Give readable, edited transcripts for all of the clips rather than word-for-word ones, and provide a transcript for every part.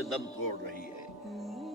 سے دم توڑ رہی ہے،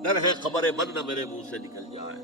ڈر ہے خبر بد نہ میرے منہ سے نکل جائے،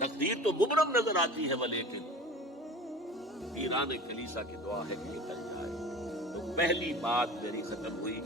تقدیر تو مبرم نظر آتی ہے ولیکن ایران کلیسا کی دعا ہے کہ نکل جائے۔ تو پہلی بات میری ختم ہوئی،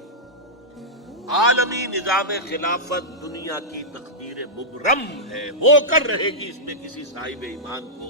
عالمی نظام خلافت دنیا کی تقدیر مبرم ہے، وہ کر رہے گی، اس میں کسی صاحب ایمان کو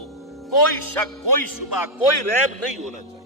کوئی شک، کوئی شبہ، کوئی ریب نہیں ہونا چاہیے۔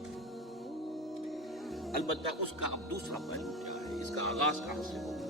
البتہ اس کا اب دوسرا پہلو کیا ہے، اس کا آغاز کہاں سے ہوگا؟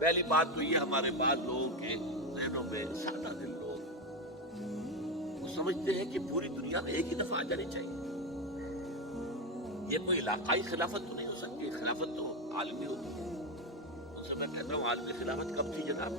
پہلی بات تو یہ، ہمارے بعض لوگوں کے ذہنوں میں، سادہ دل لوگ، وہ سمجھتے ہیں کہ پوری دنیا میں ایک ہی دفعہ آ جانی چاہیے، یہ کوئی علاقائی خلافت تو نہیں ہو سکتی، خلافت تو عالمی ہوتی ہے۔ ان سے میں کہتا ہوں عالمی خلافت کب تھی جناب؟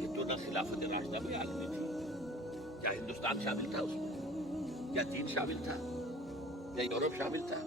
یہ تو نہ خلافت راشدہ میں عالمی تھی، کیا ہندوستان شامل تھا اس میں؟ کیا چین شامل تھا؟ کیا یورپ شامل تھا؟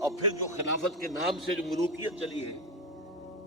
اور پھر جو خلافت کے نام سے جو ملوکیت چلی ہے،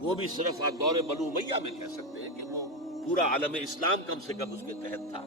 وہ بھی صرف دور بنو امیہ میں کہہ سکتے ہیں کہ وہ پورا عالم اسلام کم سے کم اس کے تحت تھا۔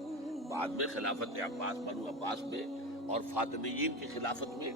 بعد میں خلافت عباس، بنو عباس میں، اور فاطمیین کی خلافت میں،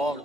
اور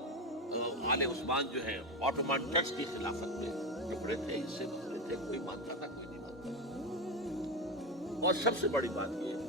آل عثمان جو ہے آٹومان ٹرکس کی خلافت میں ٹکڑے تھے، اس سے ٹکڑے تھے، کوئی مانتا تھا، کوئی نہیں مانتا تھا۔ اور سب سے بڑی بات یہ ہے،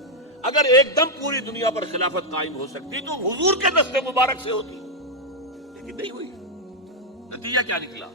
اگر ایک دم پوری دنیا پر خلافت قائم ہو سکتی تو حضور کے دست مبارک سے ہوتی، لیکن نہیں ہوئی۔ نتیجہ کیا نکلا؟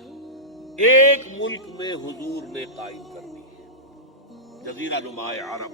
ایک ملک میں حضور نے قائم کر دی ہے، جزیرہ نما عرب،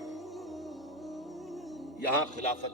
یہاں خلافت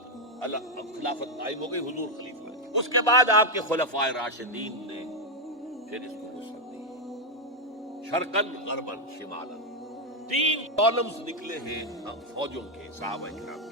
قائم ہو گئی، حضور خلیفہ ہے۔ اس کے بعد آپ کے خلفائے راشدین نے پھر اس کو نصرت دی، شرقاً غرباً شمالاً، 3 کالمز نکلے ہیں فوجوں کے، صحابہ کرام کے،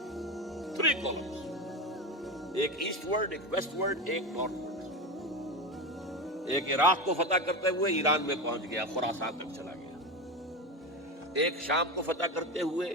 3 کالمز، ایک ایسٹ ورڈ، ایک ویسٹ ورڈ، ایک نارتھ ورڈ۔ ایک عراق کو فتح کرتے ہوئے ایران میں پہنچ گیا، خراسان تک چلا گیا، ایک شام کو فتح کرتے ہوئے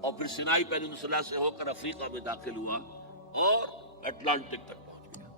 اور پھر سینائی پیننسولا سے ہو کر افریقہ میں داخل ہوا اور اٹلانٹک تک پہنچ گیا،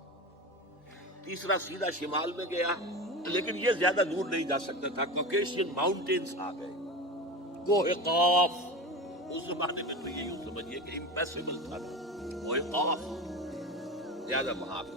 تیسرا سیدھا شمال میں گیا، لیکن یہ زیادہ دور نہیں جا سکتا تھا، کوکیشین ماؤنٹینز آ گئے، کوہ قاف، اس زمانے میں تو یہ یوں سمجھیے کہ امپیسبل تھا، کوہ قاف، زیادہ وہاں ہو گیا۔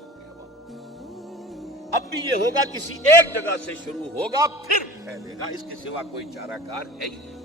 اب بھی یہ ہوگا، کسی ایک جگہ سے شروع ہوگا پھر پھیلے گا، اس کے سوا کوئی چارہ کار ہے ہی نہیں۔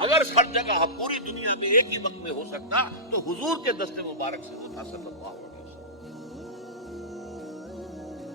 اگر ہر جگہ پوری دنیا میں ایک ہی وقت میں ہو سکتا تو حضور کے دست مبارک سے ہوتا صلی اللہ علیہ وسلم۔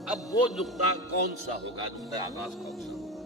اب وہ نقطہ کون سا ہوگا، نقطہ آغاز کون سا ہوگا؟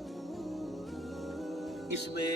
اس میں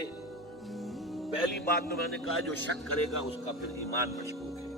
پہلی بات تو میں نے کہا، جو شک کرے گا اس کا پھر ایمان مشکوک ہے،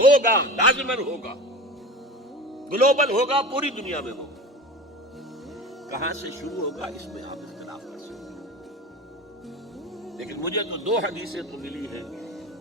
ہوگا، لازماً ہوگا، گلوبل ہوگا، پوری دنیا میں ہوگا۔ کہاں سے شروع ہوگا اس میں آپ اختلاف کر سکتے ہیں، لیکن مجھے تو 2 حدیثیں تو ملی ہیں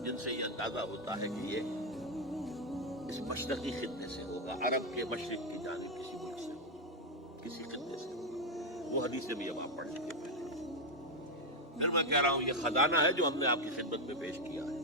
جن سے یہ اندازہ ہوتا ہے کہ یہ اس مشرقی خطے سے ہوگا، عرب کے مشرق کی جانب کسی ملک سے ہوگا، کسی خطے سے ہوگا۔ وہ حدیثیں بھی اب آپ پڑھ چکے پہلے۔ پھر میں کہہ رہا ہوں یہ خزانہ ہے جو ہم نے آپ کی خدمت میں پیش کیا ہے،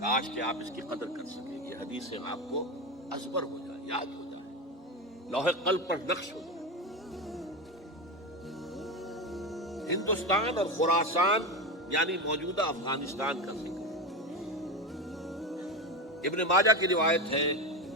کاش کہ آپ اس کی قدر کر سکیں، یہ حدیثیں آپ کو ازبر ہو جائے، یاد ہو جائے، لوح قلب پر نقش ہو جائے۔ ہندوستان اور خراسان یعنی موجودہ افغانستان کا ذکر، ابن ماجہ کی روایت ہے،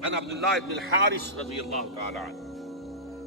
عن عبداللہ ابن الحارث رضی اللہ تعالی عنہ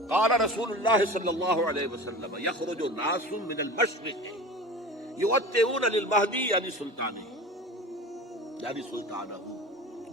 قال رسول اللہ صلی اللہ علیہ وسلم یخرج ناس من المشرق یؤتئون للمہدی یعنی سلطانہ، یعنی سلطانہ،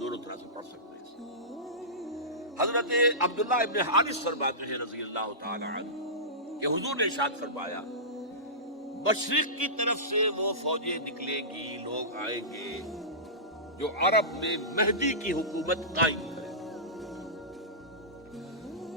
دونوں طرح سے پڑھ سکتے ہیں۔ حضرت عبداللہ ابن حارث فرماتے ہیں رضی اللہ تعالی عنہ کہ حضور نے ارشاد فرمایا، مشرق کی طرف سے وہ فوجیں نکلے گی، لوگ آئیں گے جو عرب میں مہدی کی حکومت قائم کرے گا۔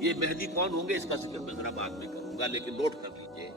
یہ مہدی کون ہوں گے اس کا ذکر میں ذرا بعد میں کروں گا، لیکن نوٹ کر لیجئے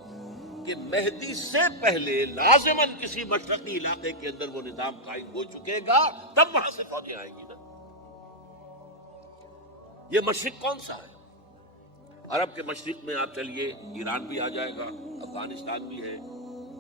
کہ مہدی سے پہلے لازماً کسی مشرقی علاقے کے اندر وہ نظام قائم ہو چکے گا، تب وہاں سے فوجیں آئیں گی نا۔ یہ مشرق کون سا ہے؟ عرب کے مشرق میں آپ چلیے، ایران بھی آ جائے گا، افغانستان بھی ہے،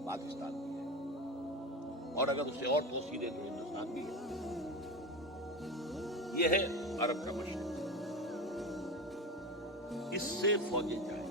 پاکستان بھی ہے، اور اگر اسے اور توسیع دیں تو ہندوستان بھی ہے۔ یہ ہے عرب کا مشرق، اس سے فوجیں جائیں۔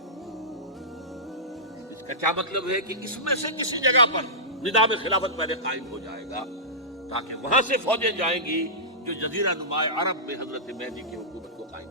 اس کا کیا مطلب ہے کہ اس میں سے کسی جگہ پر نظام خلافت پہلے قائم ہو جائے گا، تاکہ وہاں سے فوجیں جائیں گی جو جزیرہ نما عرب میں حضرت مہدی کی حکومت کو قائم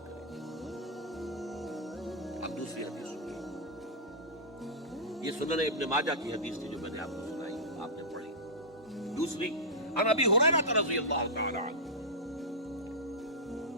یہ سنن ابن ماجہ کی حدیث تھی جو میں نے آپ کو سنائی، آپ نے پڑھی. دوسری عن ابی ہریرہ رضی اللہ تعالی عنہ،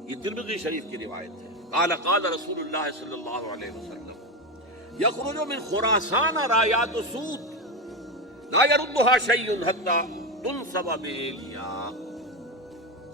یہ ترمذی شریف کی روایت ہے. قال قال رسول اللہ صلی اللہ علیہ وسلم یخرج من خراسان رایات سود لا يردها شيء حتى تنصب بإيلیا.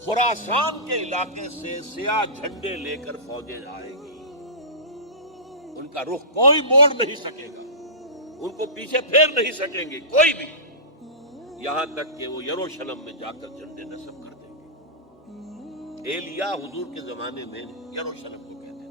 خراسان کے علاقے سے سیاہ جھنڈے لے کر فوجیں آئیں گی، ان کا رخ کوئی موڑ نہیں سکے گا، ان کو پیچھے پھیر نہیں سکیں گے کوئی بھی، یہاں تک کہ وہ یروشلم میں جا کر جھنڈے نصب کر دیں گے. ایلیا حضور کے زمانے میں یروشلم کو کہتے تھے.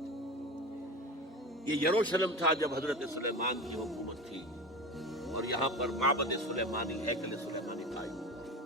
یہ یروشلم تھا جب حضرت سلیمان کی حکومت تھی، اور یہاں پر معبد سلیمانی، ہیکل سلیمانی قائم.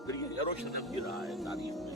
پھر یہ یروشلم گرا ہے تاریخ میں،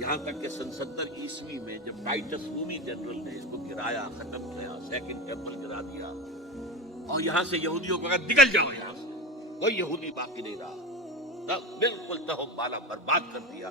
یہاں تک کہ سن 70 عیسوی میں جب ٹائٹس رومی جنرل نے اس کو گرایا، ختم کیا، سیکنڈ ٹیمپل گرا دیا، اور یہاں سے یہودیوں کو کہا نکل جاؤ یہاں سے، کوئی یہودی باقی نہیں رہا، تب بالکل تہم بالا برباد کر دیا.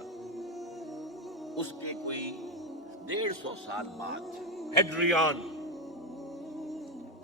اس کے کوئی 150 سال بعد ہیڈریان،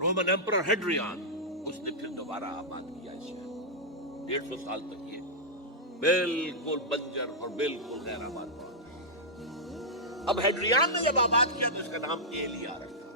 رومن ایمپرر ہیڈریان، اس نے پھر دوبارہ آباد کیا اس شہر. 150 سال تک یہ بالکل بنجر اور بالکل غیر آباد تھا. اب ہیڈریان نے جب آباد کیا تو اس کا نام ایلیا رکھا،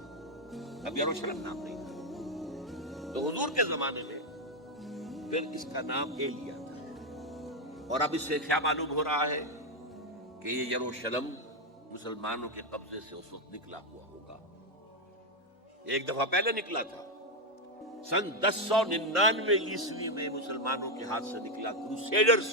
اب یروشلم نام نہیں تھا. تو حضور کے زمانے میں پھر اس کا نام ایلیا تھا. اور اب اس سے کیا معلوم ہو رہا ہے کہ یہ یروشلم مسلمانوں کے قبضے سے اس وقت نکلا ہوا ہوگا. ایک دفعہ پہلے نکلا تھا، سن 1099 عیسوی میں مسلمانوں کے ہاتھ سے نکلا. کروسیڈرز،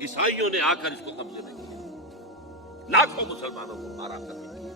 عیسائیوں نے آ کر اس کو قبضے میں کیا، لاکھوں مسلمانوں کو مارا کر دیا.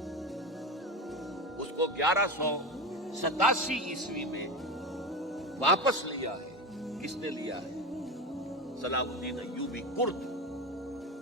اس کو 1187 عیسوی میں واپس لیا ہے. کس نے لیا ہے؟ صلاح الدین ایوبی کرد.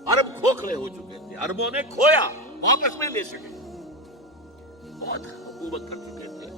عرب کھوکھلے ہو چکے تھے، عربوں نے کھویا، واپس نہیں لے سکے. بہت حکومت کر چکے تھے،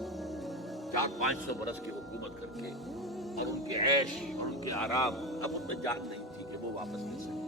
400-500 برس کی حکومت کر کے، اور ان کے عیش اور ان کے آرام، اب ان میں جان نہیں تھی کہ وہ واپس لے سکے.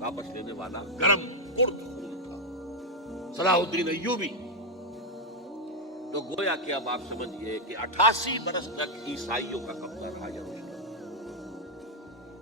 واپس لینے والا گرم کرد خون تھا، صلاح الدین ایوبی. تو گویا کہ اب آپ سمجھئے کہ 88 برس تک عیسائیوں کا قبضہ رہا یروشلم.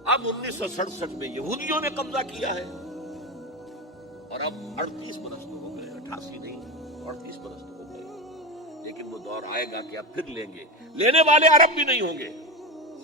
اب 1967 میں یہودیوں نے قبضہ کیا ہے، اور اب 38 برس تو ہو گئے، 88 نہیں 38 برس تو ہو گئے. لیکن وہ دور آئے گا کہ اب پھر لیں گے. لینے والے عرب بھی نہیں ہوں گے،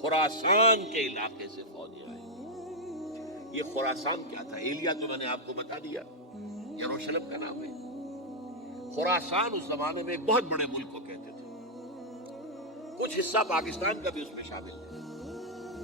خراسان کے علاقے سے فوجیں آئیں گی. یہ خراسان کیا تھا؟ ایلیا تو میں نے آپ کو بتا دیا، یروشلم کا نام ہے. خراسان اس زمانے میں ایک بہت بڑے ملک کو کہتے تھے. کچھ حصہ پاکستان کا بھی اس میں شامل ہے،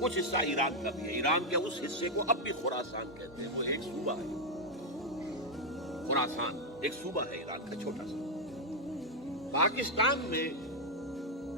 کچھ حصہ ایران کا بھی ہے. ایران کے اس حصے کو اب بھی خراسان کہتے ہیں. وہ ایک صوبہ ہے، خراسان ایک صوبہ ہے ایران کا چھوٹا سا. پاکستان میں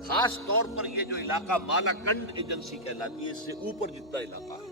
خاص طور پر یہ جو علاقہ مالاکنڈ ایجنسی کہلاتی ہے، اس سے اوپر جتنا علاقہ ہے،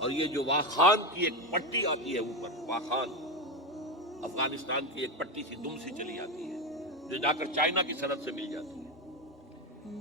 اور یہ جو واخان کی ایک پٹی آتی ہے اوپر، واخان افغانستان کی ایک پٹی سی دم سی چلی آتی ہے جو جا کر چائنا کی سرحد سے مل جاتی ہے.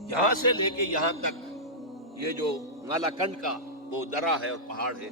یہاں سے لے کے یہاں تک یہ جو مالاکنڈ کا وہ درہ ہے اور پہاڑ ہے،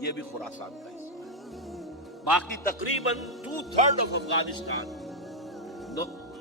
یہ بھی خراسان کا حصہ ہے. باقی تقریباً 2/3 آف افغانستان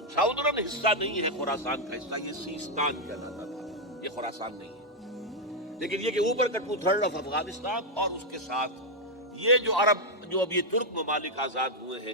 ساؤدرن حصہ نہیں ہے خراسان کا حصہ، یہ سیستان کہلاتا تھا، یہ خراسان نہیں ہے. لیکن یہ کہ اوپر کا 2/3 آف افغانستان، اور اس کے ساتھ یہ جو عرب جو اب یہ ترک ممالک آزاد ہوئے ہیں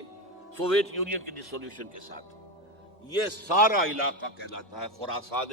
سوویت یونین کی ڈسولوشن کے ساتھ، یہ سارا علاقہ کہلاتا ہے خراسان.